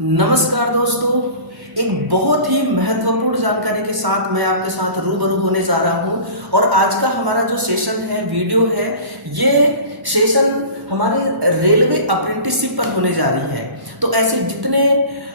नमस्कार दोस्तों, एक बहुत ही महत्वपूर्ण जानकारी के साथ मैं आपके साथ रूबरू होने जा रहा हूं। और आज का हमारा जो सेशन है, वीडियो है, ये सेशन हमारे रेलवे अप्रेंटिसशिप पर होने जा रही है। तो ऐसे जितने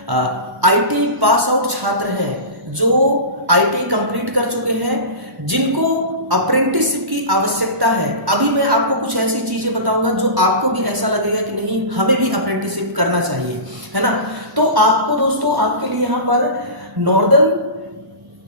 आईटी पास आउट छात्र हैं जो आईटी कंप्लीट कर चुके हैं, जिनको अप्रेंटिसशिप की आवश्यकता है, अभी मैं आपको कुछ ऐसी चीजें बताऊंगा जो आपको भी ऐसा लगेगा कि नहीं, हमें भी अप्रेंटिसशिप करना चाहिए, है ना। तो आपको दोस्तों, आपके लिए यहाँ पर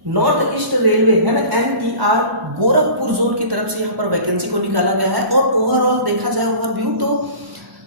नॉर्थ ईस्ट रेलवे है ना, NER गोरखपुर जोन की तरफ से यहाँ पर वैकेंसी को निकाला गया है। और ओवरऑल देखा जाए, ओवरव्यू, तो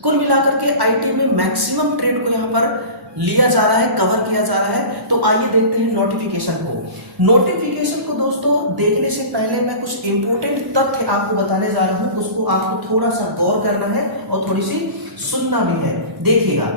कुल मिलाकर के आईटी में मैक्सिमम ट्रेड को यहाँ पर लिया जा रहा है, कवर किया जा रहा है। तो आइए देखते हैं नोटिफिकेशन को। नोटिफिकेशन को दोस्तों देखने से पहले मैं कुछ इंपोर्टेंट तथ्य आपको बताने जा रहा हूं, उसको आपको थोड़ा सा गौर करना है और थोड़ी सी सुनना भी है। देखिएगा,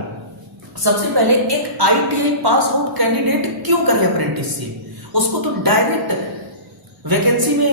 सबसे पहले एक आईटीआई पास आउट कैंडिडेट क्यों करे अप्रेंटिसशिप? उसको तो डायरेक्ट वैकेंसी में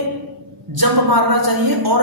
जंप मारना चाहिए और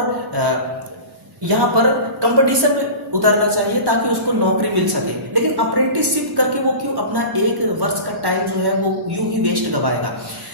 यहां पर कंपटीशन में उतरना चाहिए ताकि उसको नौकरी मिल सके। लेकिन अप्रेंटिसशिप करके वो क्यों अपना एक वर्ष का टाइम जो है वो यूं ही वेस्ट गवाएगा?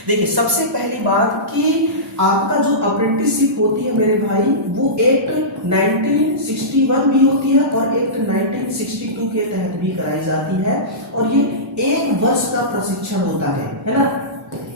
देखिए, सबसे पहली बात कि आपका जो अप्रेंटिसशिप होती है मेरे भाई, वो एक्ट 1961 भी होती है और एक्ट 1962 के तहत भी कराई जाती है। और ये एक वर्ष का प्रशिक्षण होता है ना,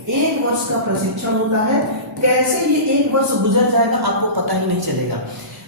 एक वर्ष का प्रशिक्षण होता है। कैसे ये एक वर्ष गुजर जाएगा आपको पता ही नहीं चलेगा।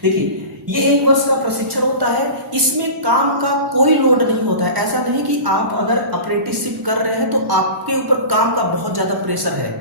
देखिए, ये एक वर्ष का प्रशिक्षण होता है, इसमें काम का कोई लोड नहीं होता है। ऐसा नहीं कि आप अगर अप्रेंटिसशिप कर रहे हैं तो आपके ऊपर काम का बहुत ज्यादा प्रेशर है।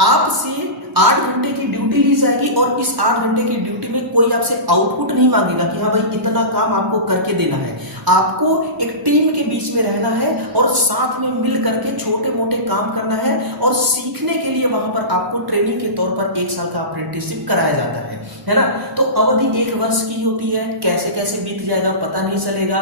आपसे 8 घंटे की ड्यूटी ली जाएगी और इस 8 घंटे की ड्यूटी में कोई आपसे आउटपुट नहीं मांगेगा कि हाँ भाई इतना काम आपको करके देना है। आपको एक टीम के बीच में रहना है और साथ में मिल करके छोटे मोटे काम करना है। और सीखने के लिए वहां पर आपको ट्रेनिंग के तौर पर 1 साल का अप्रेंटिसशिप कराया जाता है ना। तो अवधि 1 वर्ष की होती है, कैसे कैसे बीत जाएगा पता नहीं चलेगा।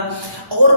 और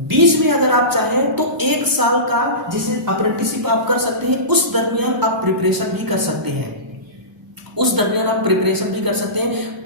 बीच में अगर आप चाहें तो 1 साल का जिसे अप्रेंटिसशिप आप कर सकते हैं, उस दरमियान आप प्रिपरेशन भी कर सकते हैं।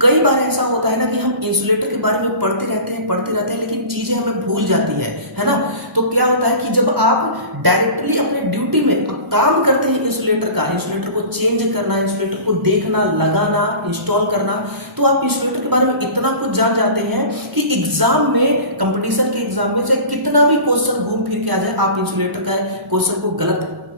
कई बार ऐसा होता है ना कि हम इंसुलेटर के बारे में पढ़ते रहते हैं लेकिन चीजें हमें भूल जाती है ना। तो क्या होता है कि जब आप डायरेक्टली अपने ड्यूटी में काम करते हैं इंसुलेटर को चेंज करना, इंसुलेटर को देखना, लगाना, इंस्टॉल करना, तो आप इंसुलेटर के बारे में इतना कुछ जान जाते हैं कि एग्जाम में, कंपटीशन के एग्जाम में, चाहे कितना भी क्वेश्चन घूम फिर के आ जाए, आप इंसुलेटर का क्वेश्चन को गलत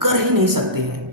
कर ही नहीं सकते हैं।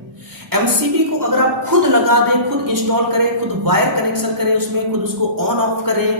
एमसीबी को अगर आप खुद लगा दें, खुद इंस्टॉल करें, खुद वायर कनेक्शन करें, उसमें खुद उसको ऑन ऑफ करें,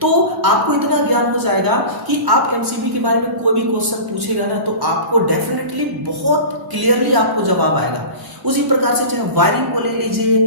तो आपको इतना ज्ञान हो जाएगा कि आप एमसीबी के बारे में कोई भी क्वेश्चन पूछेगा ना तो आपको डेफिनेटली बहुत क्लियरली आपको जवाब आएगा। उसी प्रकार से चाहे वायरिंग को ले लीजिए,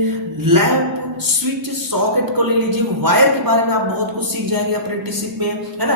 लैंप, स्विच, सॉकेट को ले लीजिए, वायर के बारे में आप बहुत कुछ सीख जाएंगे अप्रेंटिसशिप में, है ना।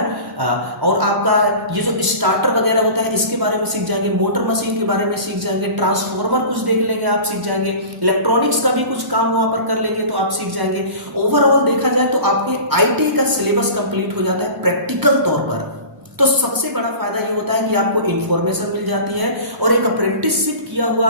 और आपका ये जो स्टार्टर वगैरह होता है इसके बारे में सीख जाएंगे, मोटर मशीन के बारे में सीख जाएंगे, ट्रांसफॉर्मर कुछ देख लेंगे आप सीख जाएंगे, इलेक्ट्रॉनिक्स का भी कुछ काम वहां पर कर लेंगे तो आप सीख जाएंगे। ओवरऑल देखा जाए तो आपके आईटी का सिलेबस कंप्लीट हो जाता है प्रैक्टिकल तौर पर। तो सबसे बड़ा फायदा ये होता है कि आपको इंफॉर्मेशन मिल जाती है। और एक अप्रेंटिसशिप किया हुआ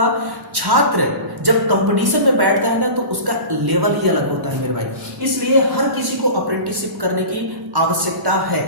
छात्र जब कंपटीशन में बैठता है ना तो उसका लेवल ही अलग होता है मेरे भाई। इसलिए हर किसी को अप्रेंटिसशिप करने की आवश्यकता है।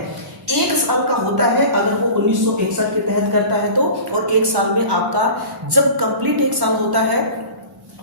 1 साल का होता है अगर वो 1961 के तहत करता है तो, और 1 साल में आपका जब कंप्लीट 1 साल होता है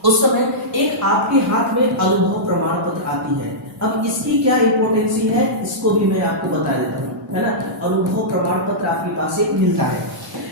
उस समय एक आपके हाथ में अनुभव प्रमाण पत्र आती है। अब इसकी क्या इंपोर्टेंसी है इसको भी मैं आपको बता देता हूं, है ना। अनुभव प्रमाण पत्र आपके पास एक मिलता है,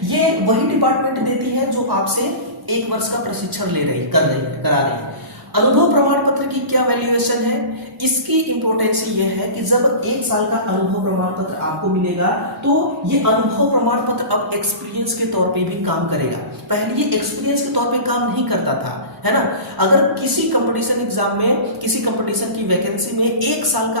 ये वही डिपार्टमेंट देती है जो आपसे 1 वर्ष का प्रशिक्षण करा रही है। अनुभव प्रमाण पत्र की क्या वैल्यूएशन है? इसकी इंपोर्टेंसी यह है कि जब 1 साल का अनुभव प्रमाण पत्र आपको मिलेगा तो ये अनुभव प्रमाण पत्र अब एक्सपीरियंस के तौर पे भी काम करेगा। पहले ये एक्सपीरियंस के तौर पे काम नहीं करता था, है ना। अगर किसी कंपटीशन एग्जाम में, किसी कंपटीशन की वैकेंसी में 1 साल का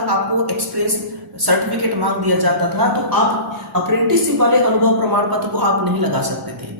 आपको एक्सपीरियंस सर्टिफिकेट मांग दिया जाता था तो आप अप्रेंटिसशिप वाले अनुभव प्रमाण पत्र को आप नहीं लगा सकते थे,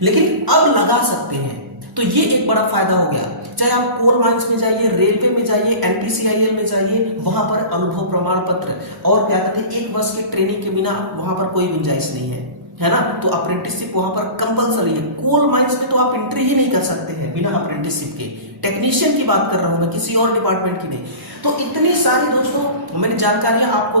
लेकिन अब लगा सकते हैं। तो ये एक बड़ा फायदा हो गया। चाहे आप कोल माइंस में जाइए, रेलवे में जाइए, एनपीसीआईएल में जाइए, वहां पर अनुभव प्रमाण पत्र और क्या कहते हैं 1 वर्ष की ट्रेनिंग के बिना वहां पर कोई गुंजाइश नहीं है ना। तो अप्रेंटिसशिप वहां पर कंपलसरी है। कोल माइंस में तो आप एंट्री ही नहीं कर सकते हैं बिना अप्रेंटिसशिप के। टेक्नीशियन की बात कर रहा हूं मैं, किसी और डिपार्टमेंट की नहीं। तो इतनी सारी दोस्तों मैंने जानकारियां आपको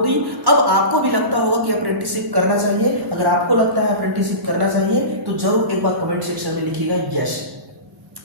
दी। अब आपको भी लगता होगा कि अप्रेंटिसशिप करना चाहिए। अगर आपको लगता है अप्रेंटिसशिप करना चाहिए तो जरूर एक बार कमेंट सेक्शन में लिखिएगा यस।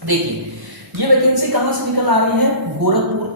देखिए ये वैकेंसी कहां से निकल आ रही है, गोरखपुर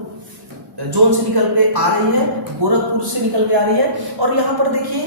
जोन से निकल के आ रही है, गोरखपुर से निकल के आ रही है। और यहां पर देखिए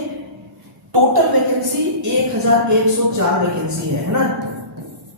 टोटल वैकेंसी 1104 वैकेंसी है ना।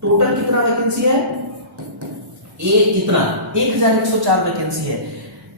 टोटल कितना वैकेंसी है, इतना 1104 वैकेंसी है।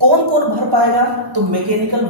कौन कौन भर पाएगा, तो मैकेनिकल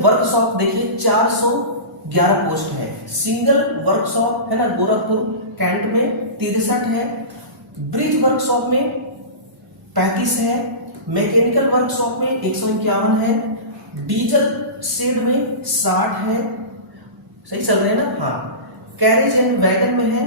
वर्कशॉप देखिए 411 पोस्ट है। सिंगल वर्कशॉप है ना गोरखपुर कैंट में 63 है। ब्रिज वर्कशॉप में 35 है। मैकेनिकल वर्कशॉप में 151 है। डीजल शेड में 60 है। सही चल रहे हैं ना, हाँ। कैरेज एंड वैगन में है,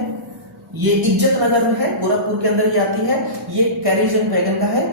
ये इज्जत नगर में है, गोरखपुर के अंदर ही आती है। ये कैरेज एंड वैगन का है,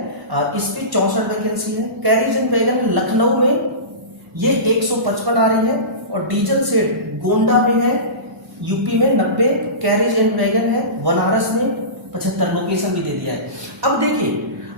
इस पे 64 वैकेंसी है। कैरेज एंड वैगन लखनऊ में ये 155 आ रही है। और डीजल शेड गोंडा में है, यूपी में 90। कैरेज एंड वैगन है बनारस में 75, लोकेशन भी दे दिया है। अब देखिए,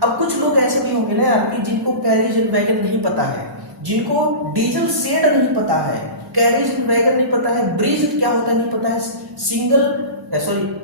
अब कुछ लोग ऐसे भी होंगे ना यार कि जिनको कैरेज एंड वैगन नहीं पता है, जिनको डीजल शेड नहीं पता है, कैरेज एंड वैगन नहीं पता है, ब्रिज क्या होता है नहीं पता है,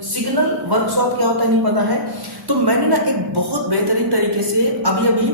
सिग्नल वर्कशॉप क्या होता है नहीं पता है। तो मैंने ना एक बहुत बेहतरीन तरीके से अभी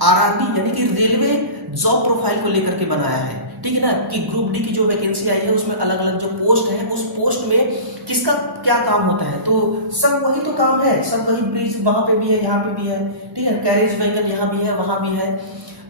आरआरबी यानी कि रेलवे जॉब प्रोफाइल को लेकर के बनाया है, ठीक है ना, कि ग्रुप डी की जो वैकेंसी आई है उसमें अलग अलग जो पोस्ट है उस पोस्ट में किसका क्या काम होता है। तो सब वही तो काम है, सब वही। ब्रिज वहां पे भी है, यहाँ पे भी है, ठीक है। कैरेज वैगन यहाँ भी है, वहां भी है।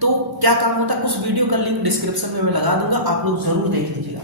तो क्या काम होता है, उस वीडियो का लिंक डिस्क्रिप्शन में मैं लगा दूंगा, आप लोग जरूर देख लीजिएगा।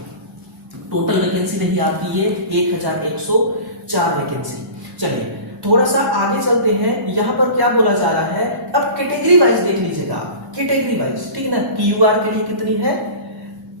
टोटल वैकेंसी रही आपकी ये 1104 वैकेंसी। चलिए थोड़ा सा आगे चलते हैं। यहां पर क्या बोला जा रहा है, अब कैटेगरी वाइज देख लीजिएगा, कैटेगरी वाइज, ठीक है ना। क्यूआर के लिए कितनी है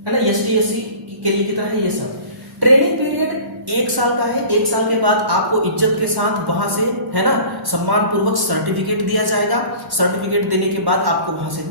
ना, एसटी एससी के लिए कितना है, ये सब। ट्रेनिंग पीरियड 1 साल का है। 1 साल के बाद आपको इज्जत के साथ वहां से है ना सम्मान पूर्वक सर्टिफिकेट दिया जाएगा। सर्टिफिकेट देने के बाद आपको वहां से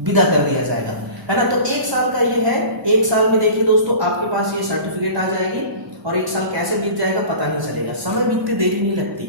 विदा कर दिया जाएगा, है ना। तो 1 साल का ये है। 1 साल में देखिए दोस्तों आपके पास ये सर्टिफिकेट आ जाएगी और 1 साल कैसे बीत जाएगा पता नहीं चलेगा, समय बीतते देरी नहीं लगती।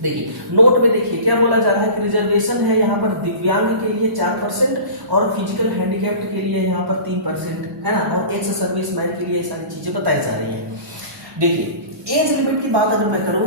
देखिए नोट में देखिए क्या बोला जा रहा है कि रिजर्वेशन है यहाँ पर दिव्यांग के लिए 4% और फिजिकल हैंडीकैप्ड के लिए यहाँ पर 3%, है ना। और एक्स सर्विसमैन के लिए ये सारी चीजें बताई जा रही है। देखिए एज लिमिट की बात अगर मैं करूं,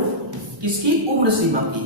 किसकी, उम्र सीमा की।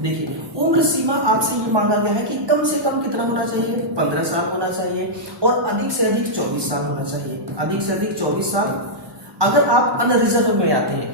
देखिए उम्र सीमा आपसे ये मांगा गया है कि कम से कम कितना होना चाहिए, 15 साल होना चाहिए और अधिक से अधिक 24 साल होना चाहिए। अधिक से अधिक 24 साल अगर आप अनरिजर्व में आते हैं।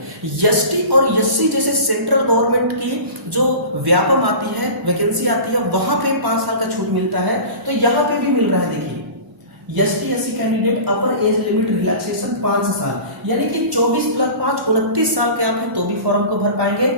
एसटी और एससी जैसे सेंट्रल गवर्नमेंट की जो व्यापम आती है, वैकेंसी आती है, वहां पे 5 साल का छूट मिलता है, तो यहाँ पे भी मिल रहा है। देखिए एसटी एससी कैंडिडेट अपर एज लिमिट रिलैक्सेशन 5 साल, यानी कि 24 + 5 29 साल के आप हैं तो भी फॉर्म को भर पाएंगे।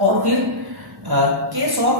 और फिर case of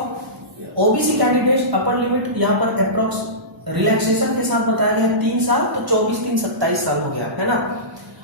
OBC candidate upper limit यहाँ पर अप्रोक्स रिलैक्सेशन के साथ बताया गया 3 साल, तो 24 3 27 साल हो गया, है ना।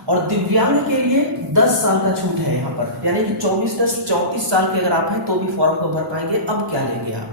और दिव्यांग के लिए 10 साल का छूट है यहाँ पर, यानी कि 24 10 34 साल के अगर आप हैं तो भी फॉर्म को भर पाएंगे। अब क्या लेंगे आप,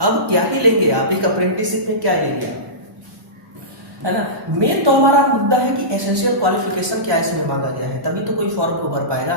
अब क्या ही लेंगे आप, एक अप्रेंटिसशिप में क्या लेंगे आप, है ना। मेन तो हमारा मुद्दा है कि एसेंशियल क्वालिफिकेशन क्या इसमें मांगा गया है, तभी तो कोई फॉर्म को भर पाएगा।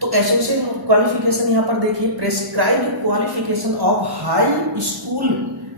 तो एसेंशियल क्वालिफिकेशन यहाँ पर देखिए, prescribed qualification of high school,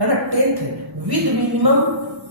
है ना, 10th विद मिनिमम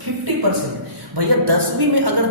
50%। भैया 10वीं में अगर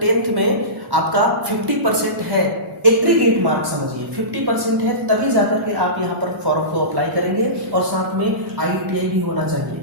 10th में आपका 50% है, एग्रीगेट मार्क समझिए 50% है, तभी जाकर के आप यहाँ पर फॉर्म को अप्लाई करेंगे। और साथ में ITI भी होना चाहिए,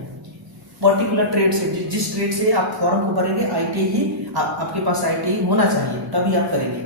पर्टिकुलर ट्रेड से, जिस ट्रेड से आप फॉर्म को भरेंगे ITI ही आपके पास ITI होना चाहिए, तभी आप करेंगे।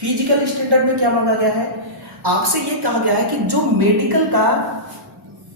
फिजिकल स्टैंडर्ड में क्या मांगा गया है, आपसे ये कहा गया है कि जो मेडिकल का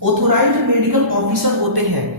ऑथोराइज्ड मेडिकल ऑफिसर होते हैं,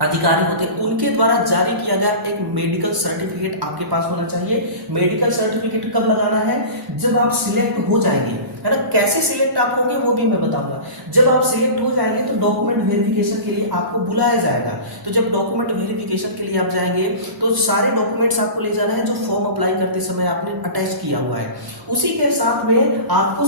अधिकारी होते हैं, उनके द्वारा जारी किया गया एक मेडिकल सर्टिफिकेट आपके पास होना चाहिए। मेडिकल सर्टिफिकेट कब लगाना है, जब आप सिलेक्ट हो जाएंगे, है ना। कैसे सिलेक्ट आप होंगे वो भी मैं बताऊंगा। जब आप सिलेक्ट हो जाएंगे तो डॉक्यूमेंट वेरिफिकेशन के लिए आपको बुलाया जाएगा। तो जब डॉक्यूमेंट वेरिफिकेशन के लिए आप जाएंगे तो सारे डॉक्यूमेंट्स आपको ले जाना है जो फॉर्म अप्लाई करते समय आपने अटैच किया हुआ है। उसी के साथ में आपको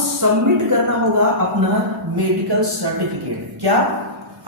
सबमिट करना होगा अपना मेडिकल सर्टिफिकेट। क्या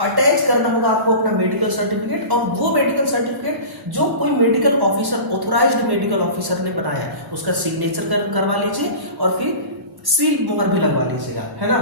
अटैच करना होगा आपको अपना मेडिकल सर्टिफिकेट, और वो मेडिकल सर्टिफिकेट जो कोई medical officer, authorised medical officer ने बनाया है, उसका सिग्नेचर करवा लीजिए और फिर सील मोहर भी लगवा लीजिएगा, है ना।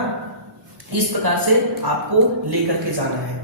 इस प्रकार से आपको लेकर के जाना है।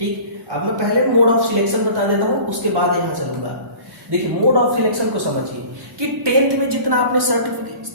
ठीक, अब मैं पहले मोड ऑफ सिलेक्शन बता देता हूं, उसके बाद यहां चलूंगा। देखिए मोड ऑफ सिलेक्शन को समझिए कि टेंथ में जितना आपने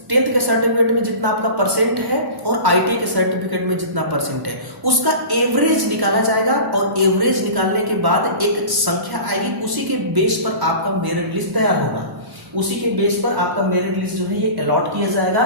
टेंथ के सर्टिफिकेट में जितना आपका परसेंट है और आईटी के सर्टिफिकेट में जितना परसेंट है उसका एवरेज निकाला जाएगा, और एवरेज निकालने के बाद एक संख्या आएगी, उसी के बेस पर आपका मेरिट लिस्ट तैयार होगा। उसी के बेस पर आपका मेरिट लिस्ट जो है ये अलॉट किया जाएगा,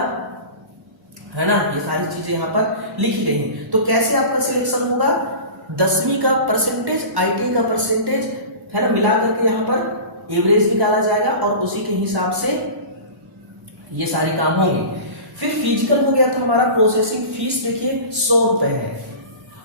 है ना। ये सारी चीजें यहाँ पर लिखी गई हैं। तो कैसे आपका सिलेक्शन होगा, 10वीं का परसेंटेज, आईटी का परसेंटेज, है ना, मिला करके यहाँ पर एवरेज निकाला जाएगा और उसी के हिसाब से ये सारे काम होंगे। फिर फिजिकल हो गया था हमारा, प्रोसेसिंग फीस देखिए 100 रुपए है।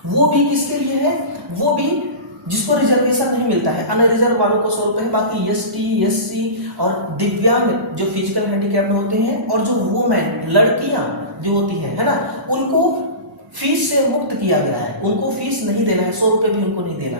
वो भी किसके लिए है, वो भी जिसको रिजर्वेशन नहीं मिलता है, अनरिजर्व वालों को 100 रुपए है। बाकी एसटी, एससी और दिव्यांग जो फिजिकल हैंडीकैप्ड होते हैं और जो वुमेन लड़कियां जो होती हैं, है ना, उनको फीस से मुक्त किया गया है, उनको फीस नहीं देना है, 100 रुपए भी उनको नहीं देना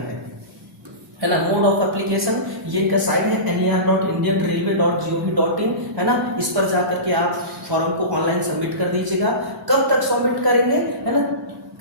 है ना। मोड ऑफ एप्लीकेशन ये इनका साइट है ner.indianrailway.gov.in, है ना। इस पर जाकर के आप फॉर्म को ऑनलाइन सबमिट कर दीजिएगा। कब तक सबमिट करेंगे, है ना,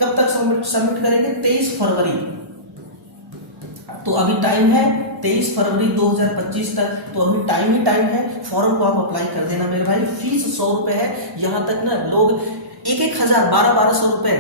कब तक सबमिट करेंगे, 23 फरवरी। तो अभी टाइम है 23 फरवरी 2025 तक, तो अभी टाइम ही टाइम है। फॉर्म को आप अप्लाई कर देना मेरे भाई। फीस 100 रुपए है। यहां तक ना लोग 1,000 1200 रुपए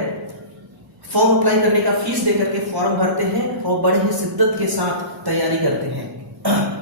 फॉर्म अप्लाई करने का फीस देकर के फॉर्म भरते हैं और बड़े ही शिद्दत के साथ तैयारी करते हैं,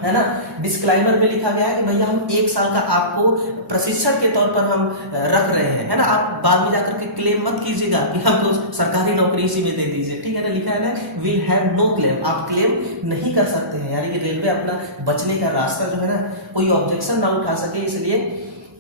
है ना। डिस्क्लाइमर में लिखा गया है कि भैया हम 1 साल का आपको प्रशिक्षण के तौर पर हम रख रहे हैं, है ना। आप बाद में जाकर के क्लेम मत कीजिएगा कि हमको सरकारी नौकरी इसी में दे दीजिए, ठीक है ना। लिखा है ना, विल हैव नो क्लेम, आप क्लेम नहीं कर सकते हैं। यानी कि रेलवे अपना बचने का रास्ता जो है ना, कोई ऑब्जेक्शन ना उठा सके, इसलिए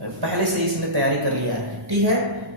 पहले से इसने तैयारी कर लिया है, ठीक है।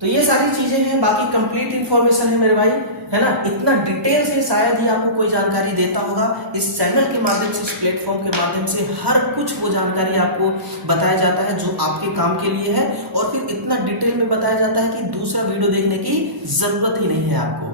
तो ये सारी चीजें हैं, बाकी कंप्लीट इंफॉर्मेशन है मेरे भाई, है ना। इतना डिटेल से शायद ही आपको कोई जानकारी देता होगा। इस चैनल के माध्यम से, इस प्लेटफॉर्म के माध्यम से हर कुछ वो जानकारी आपको बताया जाता है जो आपके काम के लिए है, और फिर इतना डिटेल में बताया जाता है कि दूसरा वीडियो देखने की जरूरत ही नहीं है आपको,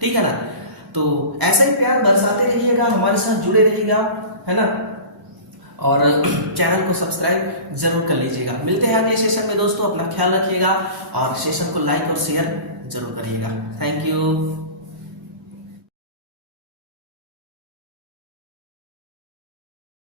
ठीक है ना। तो ऐसा ही प्यार बरसाते रहिएगा, हमारे साथ जुड़े रहिएगा, है ना, और चैनल को सब्सक्राइब जरूर कर लीजिएगा। मिलते हैं अगले सेशन में दोस्तों, अपना ख्याल रखिएगा और सेशन को लाइक और शेयर जरूर करिएगा। Thank you.